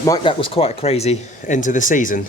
Mike, that was quite a crazy end to the season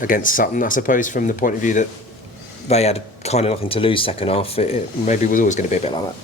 against Sutton. I suppose from the point of view that they had kind of nothing to lose second half, it maybe was always going to be a bit like that.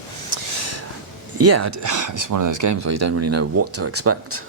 Yeah, it's one of those games where you don't really know what to expect.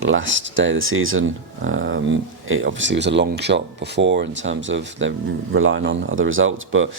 Last day of the season, it obviously was a long shot before in terms of they're relying on other results, but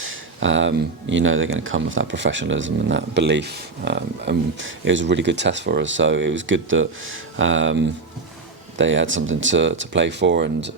you know they're going to come with that professionalism and that belief, and it was a really good test for us. So it was good that they had something to play for, and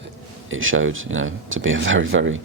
it showed, to be a very, very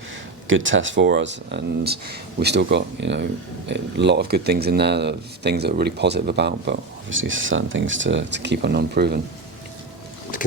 good test for us. And we still got, a lot of good things in there, things that are really positive about, but obviously certain things to keep on improving.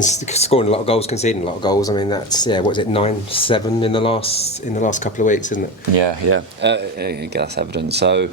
Scoring a lot of goals, conceding a lot of goals. I mean, that's 9-7 in the last couple of weeks, isn't it? Yeah. That's evident. So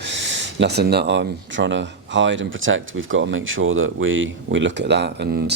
nothing that I'm trying to hide and protect. We've got to make sure that we look at that and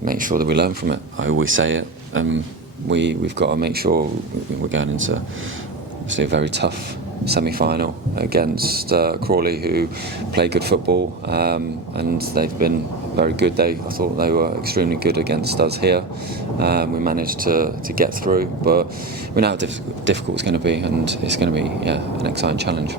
make sure that we learn from it. I always say it. We've got to make sure we're going into obviously a very tough semi-final against Crawley, who play good football, and they've been very good. I thought they were extremely good against us here. We managed to get through, but we know how difficult it's going to be, and it's going to be an exciting challenge.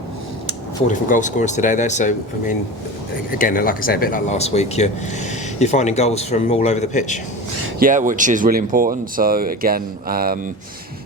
4 different goal scorers today, though. So I mean, again, like I say, a bit like last week, you're finding goals from all over the pitch. Yeah, which is really important. So again,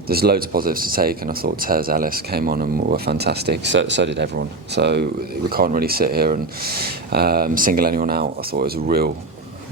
there's loads of positives to take, and I thought Tez, Ellis came on and were fantastic. So did everyone. So we can't really sit here and single anyone out. I thought it was a real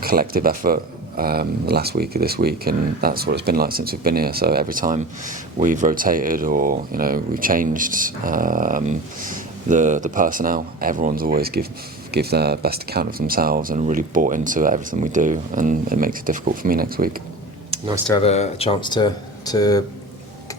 collective effort last week or this week, and that's what it's been like since we've been here. So every time we've rotated or we've changed the personnel, everyone's always give their best account of themselves and really bought into everything we do, and it makes it difficult for me next week. Nice to have a chance to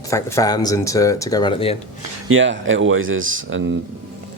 thank the fans and to go around at the end. Yeah, it always is, and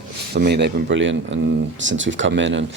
for me they've been brilliant, and since we've come in, and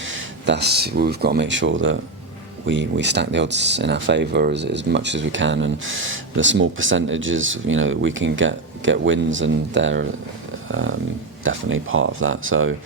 we've got to make sure that we stack the odds in our favour as much as we can, and the small percentages that we can get wins, and they're definitely part of that. So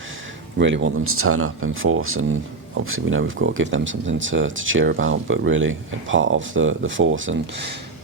really want them to turn up in force, and obviously we know we've got to give them something to cheer about, but really a part of the force, and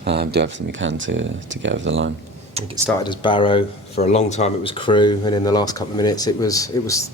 do everything we can to get over the line. I think it started as Barrow. For a long time it was Crewe, and in the last couple of minutes it was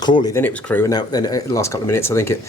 Crawley, then it was Crewe, and then the last couple of minutes I think it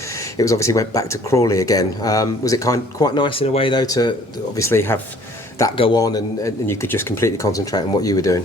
was obviously went back to Crawley again. Was it quite nice in a way though to obviously have that go on, and you could just completely concentrate on what you were doing?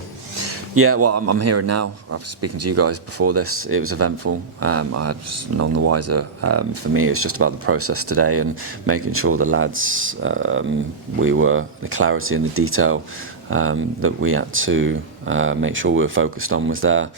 Yeah, well, I'm here now. I was speaking to you guys before this. It was eventful. I was none the wiser. For me, it's just about the process today and making sure the lads, the clarity and the detail that we had to make sure we were focused on was there.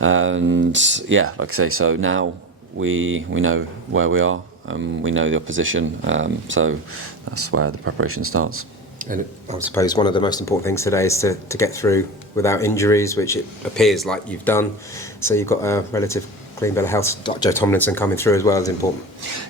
And yeah, like I say, so now we know where we are, and we know the opposition. So that's where the preparation starts. And I suppose one of the most important things today is to get through without injuries, which it appears like you've done. So you've got a relative clean bill of health. Joe Tomlinson coming through as well is important.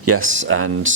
Yes, and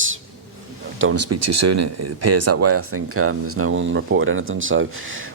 I don't want to speak too soon. It appears that way. I think there's no one reported anything. So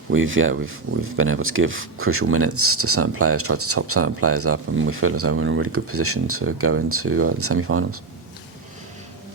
we've been able to give crucial minutes to certain players, tried to top certain players up, and we feel as though we're in a really good position to go into the semi-finals.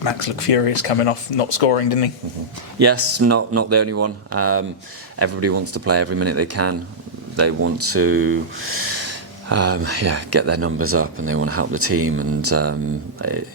Max looked furious coming off not scoring, didn't he? Mm-hmm. Yes, not the only one. Everybody wants to play every minute they can. They want to get their numbers up, and they want to help the team, and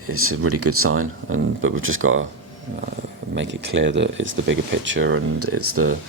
it's a really good sign. But we've just got to make it clear that it's the bigger picture, and it's the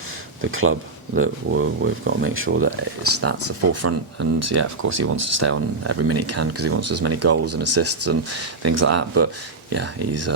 club that we've got to make sure that that's the forefront. And yeah, of course he wants to stay on every minute he can because he wants as many goals and assists and things like that. But yeah, he's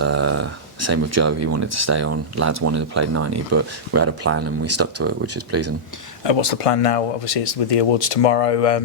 same with Joe. He wanted to stay on. Lads wanted to play 90, but we had a plan and we stuck to it, which is pleasing. What's the plan now? Obviously, it's with the awards tomorrow.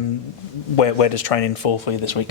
Where does training fall for you this week?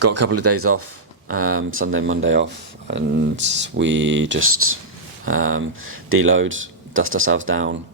Got a couple of days off, Sunday, Monday off, and we just deload, dust ourselves down.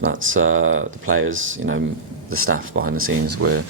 That's the players, the staff behind the scenes. We're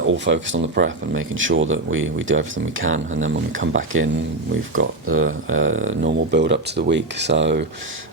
all focused on the prep and making sure that we do everything we can, and then when we come back in, we've got the normal build up to the week. So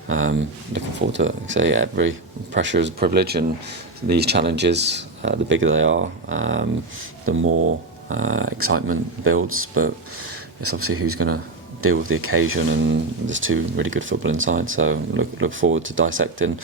looking forward to it. So every pressure is a privilege, and these challenges, the bigger they are, the more excitement builds, but it's obviously who's going to deal with the occasion, and there's two really good football inside, so look forward to dissecting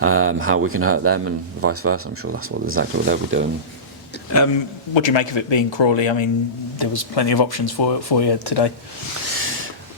how we can hurt them and vice versa. I'm sure that's exactly what they'll be doing. What do you make of it being Crawley? I mean, there was plenty of options for you today.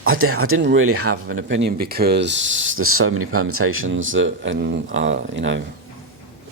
I didn't really have an opinion because there's so many permutations that, and you know,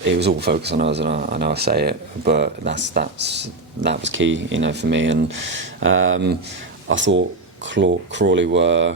it was all focused on us, and I know I say it, but that was key, you know, for me. And I thought Crawley were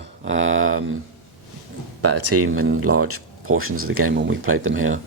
better team in large portions of the game when we played them here,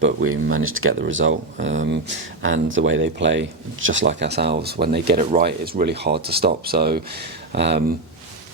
but we managed to get the result. And the way they play, just like ourselves, when they get it right, it's really hard to stop. So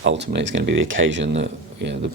ultimately, it's going to be the occasion that, you know,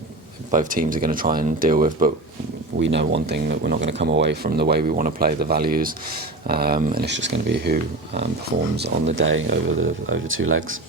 both teams are going to try and deal with. But we know one thing, that we're not going to come away from the way we want to play, the values, and it's just going to be who performs on the day over two legs.